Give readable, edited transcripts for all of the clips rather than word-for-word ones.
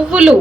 Nuvulu.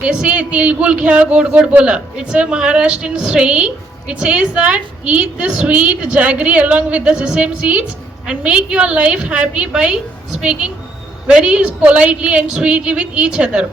They say Tilgul Kya God God Bola. It's a Maharashtrian saying. It says that eat the sweet jaggery along with the sesame seeds and make your life happy by speaking very politely and sweetly with each other.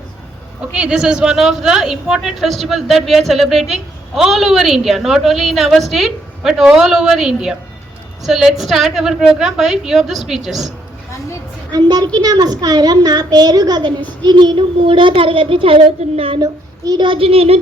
Okay, this is one of the important festivals that we are celebrating all over India, not only in our state but all over India. So let's start our program by few of the speeches. అందరికీ నమస్కారం. నా పేరు గగనశ్రీ. నేను 3వ తరగతి చదువుతున్నాను. ఈరోజు నేను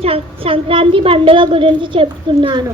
సంక్రాంతి పండుగ గురించి చెప్తున్నాను.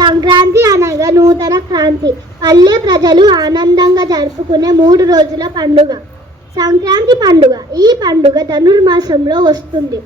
సంక్రాంతి అనగా నూతన క్రాంతి. పల్లె ప్రజలు ఆనందంగా జరుపుకునే 3 రోజుల పండుగ సంక్రాంతి పండుగ. ఈ పండుగ ధనుర్మాసంలో వస్తుంది.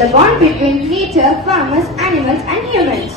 The bond between nature, farmers, animals and humans.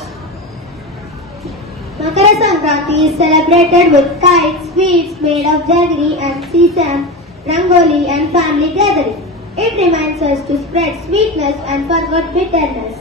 Makara Sankranti is celebrated with kites, sweets made of jaggery and sesame, rangoli and family gathering. It reminds us to spread sweetness and forget bitterness.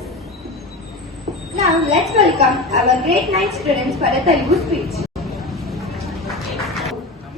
Now let's welcome our grade 9 students for a Telugu speech.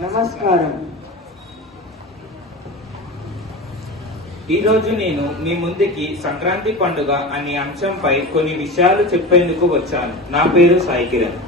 నమస్కారం. ఈరోజు నేను మీ ముందుకి సంక్రాంతి పండుగ అనే అంశంపై కొన్ని విషయాలు చెప్పేందుకు వచ్చాను. నా పేరు సాయి కిరణ్.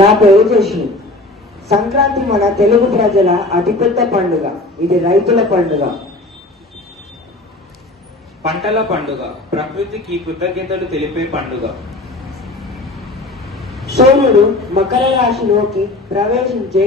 నా పేరు జష్మి. సంక్రాంతి మన తెలుగు ప్రజల అతిపెద్ద పండుగ. ఇది రైతుల పండుగ, పంటల పండుగ, ప్రకృతికి కృతజ్ఞతలు తెలిపే పండుగ. సూర్యుడు మకర రాశిలోకి ప్రవేశించే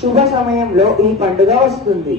శుభ సమయంలో ఈ పండుగ వస్తుంది.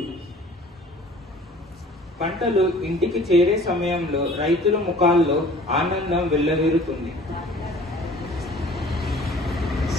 పంటలు ఇంటికి చేరే సమయంలో రైతుల ముఖాల్లో ఆనందం వెల్లవిరుతుంది.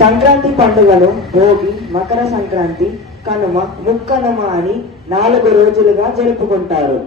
సంక్రాంతి పండుగను భోగి, మకర సంక్రాంతి, కనుమ, ముక్కనుమ అని 4 రోజులుగా జరుపుకుంటారు.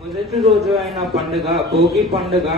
మొదటి రోజు అయిన పండుగ భోగి పండుగ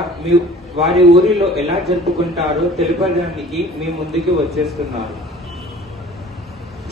వారి ఊరిలో ఎలా జరుపుకుంటారో తెలుపడానికి మీ ముందుకి వచ్చేస్తున్నారు.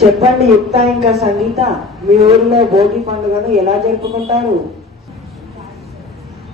చెప్పండి యుక్త ఇంకా సంగీత, మీ ఊరిలో భోగి పండుగను ఎలా జరుపుకుంటారు?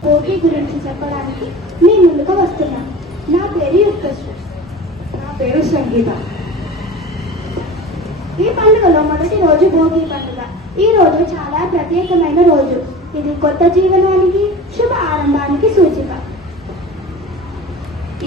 భోగి గురించి చెప్పడానికి మీ ముందుకు వస్తున్నాను. నా పేరు యుక్తశ్రీ. నా పేరు సంగీత. ఈ పండుగలో మొదటి రోజు భోగి పండుగ. ఈ రోజు చాలా ప్రత్యేకమైన రోజు. ఇది కొత్త జీవనానికి, శుభ ఆరంభానికి సూచిక.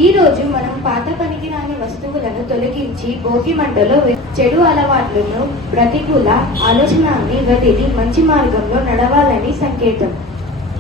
ఈ రోజు మనం పాత పనికిరాని వస్తువులను తొలగించి భోగి మంటలో చెడు అలవాట్లను, ప్రతికూల ఆలోచనని వదిలి మంచి మార్గంలో నడవాలని సంకేతం.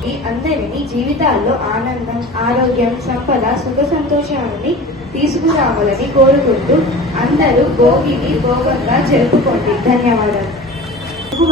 ఈ అందరినీ జీవితాల్లో ఆనందం, ఆరోగ్యం, సంపద, సుఖ సంతోషాన్ని తీసుకురావాలని కోరుకుంటూ అందరూ భోగిని భోగంగా జరుపుకోండి. ధన్యవాదాలు.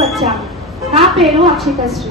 వచ్చాము. నా పేరు అక్షితశ్రీ.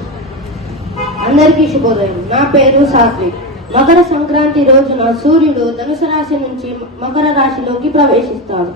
అందరికీ శుభోదయం. నా పేరు సాత్విక్. మకర సంక్రాంతి రోజున సూర్యుడు ధనుసు రాశి నుంచి మకర రాశిలోకి ప్రవేశిస్తాడు.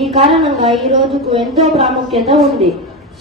ఈ కారణంగా ఈ రోజుకు ఎంతో ప్రాముఖ్యత ఉంది.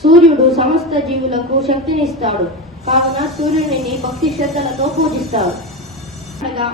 సూర్యుడు సమస్త జీవులకు శక్తినిస్తాడు. కావున సూర్యుడిని భక్తి శ్రద్ధలతో పూజిస్తారు.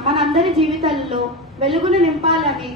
మనందరి జీవితాలలో వెలుగును నింపాలని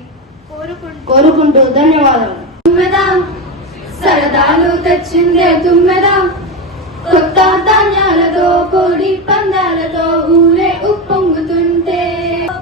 కోరుకుంటూ ధన్యవాదాలు. సరదాలు తెచ్చిందే తుమ్మెదా, కొత్త ధాన్యాలతో కోడి పందాలతో ఊరే ఉప్పొంగుతుంటే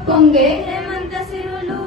పొంగే హేమంత సిరులు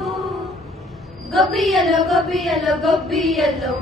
గొబ్బియలో గొబ్బియలో గొబ్బియలో.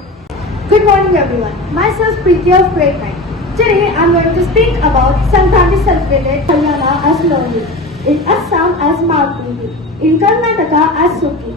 Good morning everyone. Myself Preeti of grade 9. Today I am going to speak about Sankranti celebrated Haryana as Loli, in Assam as Malpuri, in Karnataka as Suki.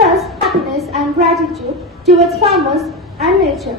Thus, happiness and gratitude towards farmers and nature.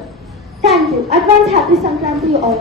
Thank you. Advance happy Sankranti all.